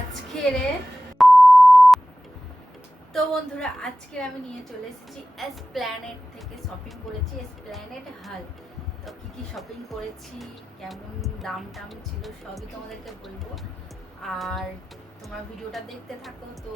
আজকে তো বন্ধুরা আজকে আমি নিয়ে চলে এসেছি এসপ্ল্যানেড থেকে শপিং করেছি এসপ্ল্যানেড হল। তো কি কি শপিং করেছি, কেমন দাম টাম ছিল সবই তোমাদেরকে বলবো, আর তোমরা ভিডিওটা দেখতে থাকো। তো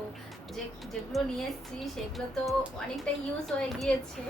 যেগুলো নিয়ে এসেছি সেগুলো তো অনেকটা ইউজ হয়ে গিয়েছে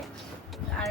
আর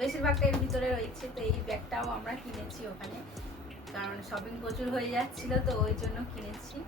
বেশিরভাগটা এর ভিতরে রয়েছে। তো এই ব্যাগটাও আমরা কিনেছি ওখানে, কারণ শপিং প্রচুর হয়ে যাচ্ছিল তো ওই জন্য কিনেছি।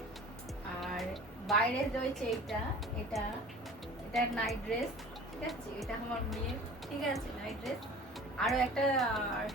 আর বাইরে রয়েছে এটা এটা এটা নাইট ড্রেস, ঠিক আছে, এটা আমার মেয়ের, ঠিক আছে, নাইট ড্রেস। আরও একটা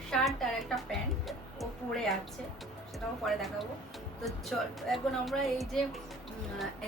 শার্ট আর একটা প্যান্ট ও পরে আছে, সেটাও পরে দেখাবো। তো চল এখন আমরা এই যে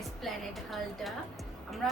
এসপ্ল্যানেড হলটা, আমরা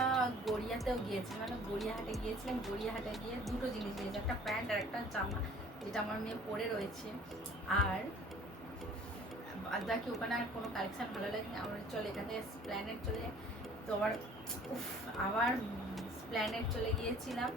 গড়িয়াতেও গিয়েছিলাম, মানে গড়িয়াহাটে গিয়েছিলাম। গড়িয়াহাটে গিয়ে দুটো জিনিস নিয়েছি, একটা প্যান্ট আর একটা জামা, যেটা আমার মেয়ে পরে রয়েছে। আর বাদ বাকি ওখানে আর কোনো কালেকশান ভালো লাগেনি। আমরা চলে এখান থেকে স্প্ল্যানেড চলে যাই। তো আবার স্প্ল্যানেড চলে গিয়েছিলাম।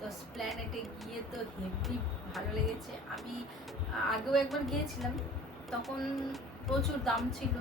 তো স্প্ল্যানেডে গিয়ে তো হেভি ভালো লেগেছে। আমি আগেও একবার গিয়েছিলাম, তখন প্রচুর দাম ছিল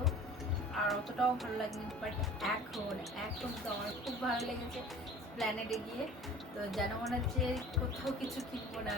আর অতটাও ভালো লাগেনি, বাট এখন তো আমার খুব ভালো লেগেছে স্প্ল্যানেডে গিয়ে। তো যেন মনে হচ্ছে কোথাও কিছু কিনবো না,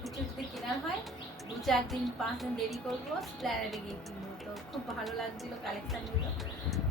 কিছু যদি কেনার হয় 2-4 দিন 5 দিন দেরি করবো, স্প্ল্যানেডে গিয়ে কিনবো। তো খুব ভালো লাগছিলো কালেকশানগুলো।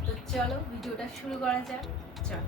তো চলো ভিডিওটা শুরু করা যাক। চলো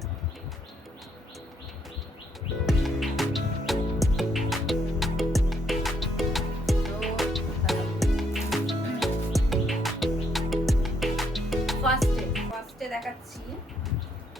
ফার্স্টে দেখাচ্ছি,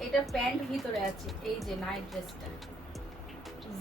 এটা প্যান্ট ভিতরে আছে। এই যে নাইট ড্রেসটা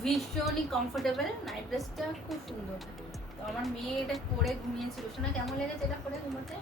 ভীষণই কমফোর্টেবল, নাইট ড্রেসটা খুব সুন্দর। তো আমার মেয়ে এটা পরে ঘুমিয়েছিল। শোনা কেমন লেগেছে এটা পরে ঘুমোতে?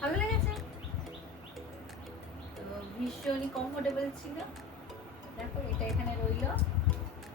ভালো লেগেছে? তো ভীষণই কমফোর্টেবল ছিল। দেখো এটা এখানে রইল,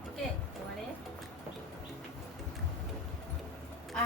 ওকে। এবারে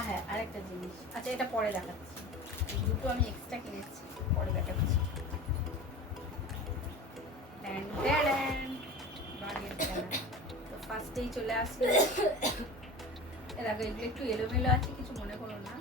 হ্যাঁ, আরেকটা জিনিস, আচ্ছা এটা পরে দেখাচ্ছি, দুটো আমি এক্সট্রা কিনেছি, পরে দেখাচ্ছি। তো ফার্স্টেই চলে আসি, দেখো এগুলো একটু এলোমেলো আছে, কিছু মনে করো না,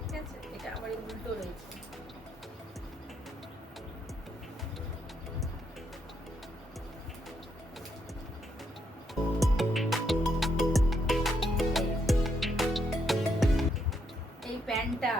ঠিক আছে। এটা আবার উল্টো রয়েছে। এই প্যান্টটা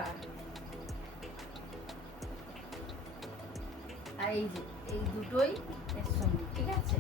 আর এই যে এই দুটোই এর সঙ্গে, ঠিক আছে।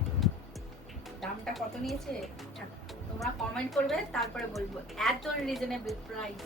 দামটা কত নিয়েছে তোমরা কমেন্ট করবে, তারপরে বলবো। এত রিজনেবল প্রাইস,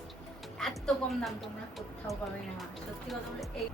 এত কম দাম তোমরা কোথাও পাবে না, সত্যি কথা বলে। এই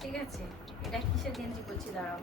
ঠিক আছে, এটা কিসের গেঞ্জি বলছি দাঁড়াও।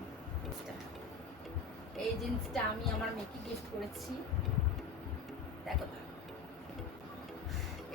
এই জিন্সটা আমি আমার মেয়েকে গিফট করেছি, দেখো।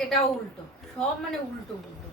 এটাও উল্টো, সব মানে উল্টো উল্টো।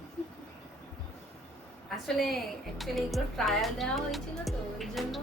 আসলে অ্যাকচুয়ালি এগুলো ট্রায়াল দেওয়া হয়েছিল, তো ওই জন্য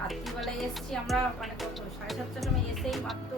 রাত্রিবেলায় এসছি আমরা, মানে কত 7:30টার সময় এসেই মাত্র,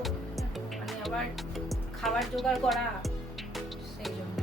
মানে আবার খাবার জোগাড় করা, সেই জন্য।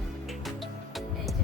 এই যে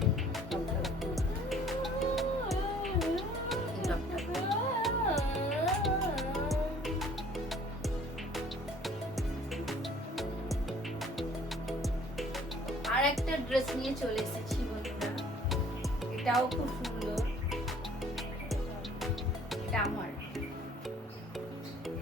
আর একটা ড্রেস নিয়ে চলে এসেছি বন্ধুরা, এটাও খুব সুন্দর। এটা আমার,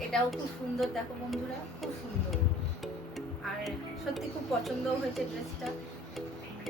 এটাও খুব সুন্দর, দেখো বন্ধুরা, খুব সুন্দর। আর সত্যি খুব পছন্দও হয়েছে ড্রেসটা।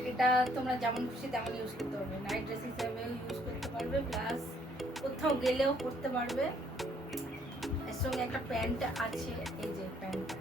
এটা তোমরা যেমন খুশি তেমন ইউজ করতে পারবে, নাইট ড্রেস হিসেবেও ইউজ করতে পারবে, প্লাস কোথাও গেলেও পরতে পারবে। এর সঙ্গে একটা প্যান্ট আছে, এই যে প্যান্টটা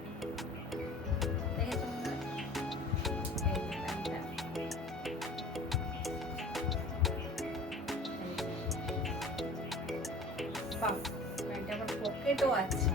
দেখেছো বন্ধুরা, এই যে প্যান্টটা, বাহ, প্যান্টে আবার পকেটও আছে।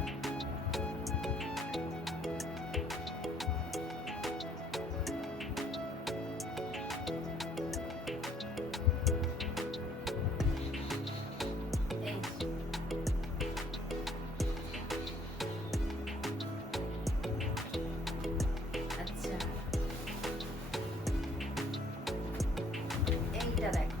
এইটা দেখো,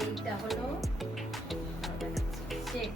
এইটা হলো চেক,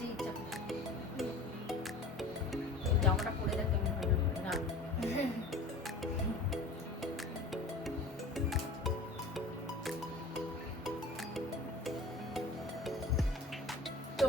যে ইচ্ছা জামাটা পরে দেখ কেমন ভালো না। তো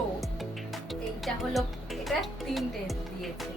এইটা হলো, এটা 3টে দিয়েছে,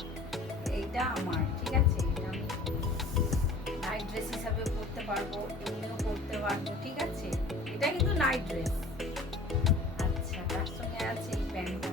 এইটা আমার, ঠিক আছে, এটা আমি নাইট ড্রেস হিসাবে পরতে পারবো, এমনিও পরতে পারবো, ঠিক আছে, এটা কিন্তু নাইট ড্রেস। আচ্ছা, তার সঙ্গে আছে এই প্যান্টটা,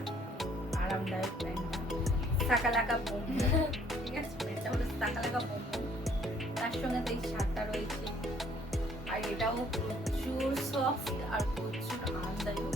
আরামদায়ক প্যান্টটা, সাকালাকা বোম, ঠিক আছে, প্যান্টটা হলো সাকালাকা বোম। তার সঙ্গে তো এই শার্টটা রয়েছে, আর এটাও প্রচুর সফট আর প্রচুর আরামদায়ক।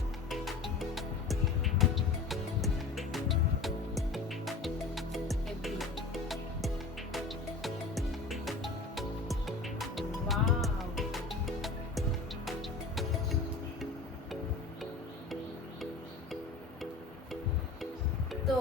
তো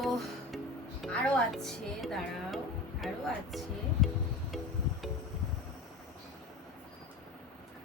আরো আছে, দাঁড়াও, আরো আছে।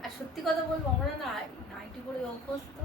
আর সত্যি কথা বলবো, আমরা না নাইটি পরে অভ্যস্ত,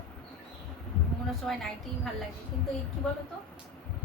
ঘুমানোর সময় নাইটি ভাল লাগে, কিন্তু এই কি বলতো,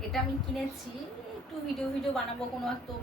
এটা আমি কিনেছি একটু ভিডিও বানাবো, কোনো একটা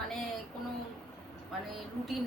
মানে কোনো মানে রুটিন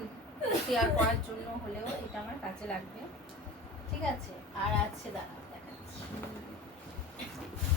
শেয়ার করার জন্য হলেও এটা আমার কাজে লাগবে, ঠিক আছে। আর আছে, দাঁড়াও দেখাচ্ছি,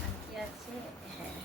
আর কি আছে, হ্যাঁ,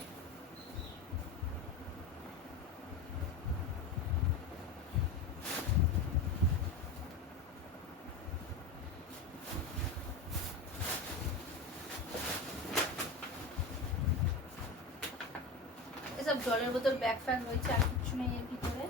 এসব জলের বোতল, ব্যাগ ফ্যাগ রয়েছে, আর কিছু নেই এর ভিতরে।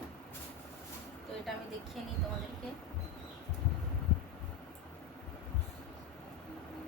তো এটা আমি দেখিয়ে নিই তোমাদেরকে।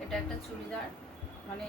এটা একটা চুড়িদার, মানে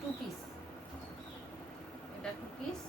2 পিস, এটা 2 পিস।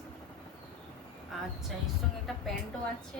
আচ্ছা, এর সঙ্গে একটা প্যান্টও আছে।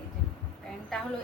এই যে প্যান্টটা হলো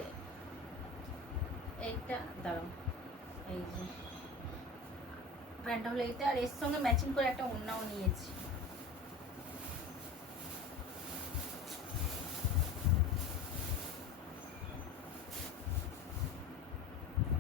এইটা, দাঁড়াও, এই যে প্যান্টটা হলো এইটা, আর এর সঙ্গে ম্যাচিং করে একটা ওড়নাও নিয়েছি।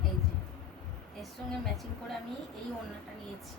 এই যে এর সঙ্গে ম্যাচিং করে আমি এই ওড়নাটা নিয়েছি।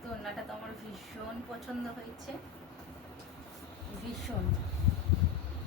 তো ওড়নাটা তো আমার ভীষণ পছন্দ হয়েছে, ভীষণ।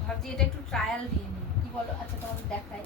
ভাবছি এটা একটু ট্রায়াল দিয়ে নিই, কি বলো? আচ্ছা, তোমাদের দেখাই।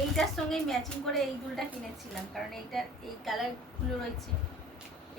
এইটার সঙ্গে ম্যাচিং করে এই দুলটা কিনেছিলাম, কারণ এইটার এই কালারগুলো রয়েছে,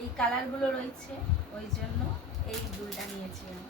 এই কালারগুলো রয়েছে, ওই জন্য এই দুলটা নিয়েছিলাম।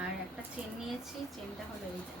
আর একটা চেন নিয়েছি, চেনটা হলো এইটা,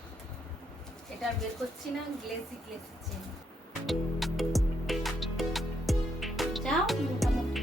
এটা আর বের করছি না, গ্লেসি চেন। যাও, মোটামুটি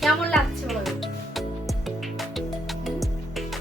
কেমন লাগছে বলো,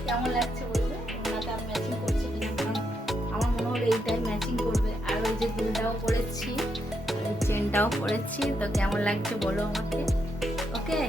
কেমন লাগছে বলবে? ওনাটা আমি ম্যাচিং করছি কিনা, কারণ আমার মনে হলো এইটাই ম্যাচিং করবে। আর ওই যে দুলটাও পরেছি, চেনটাও পরেছি, তো কেমন লাগছে বলো আমাকে, ওকে।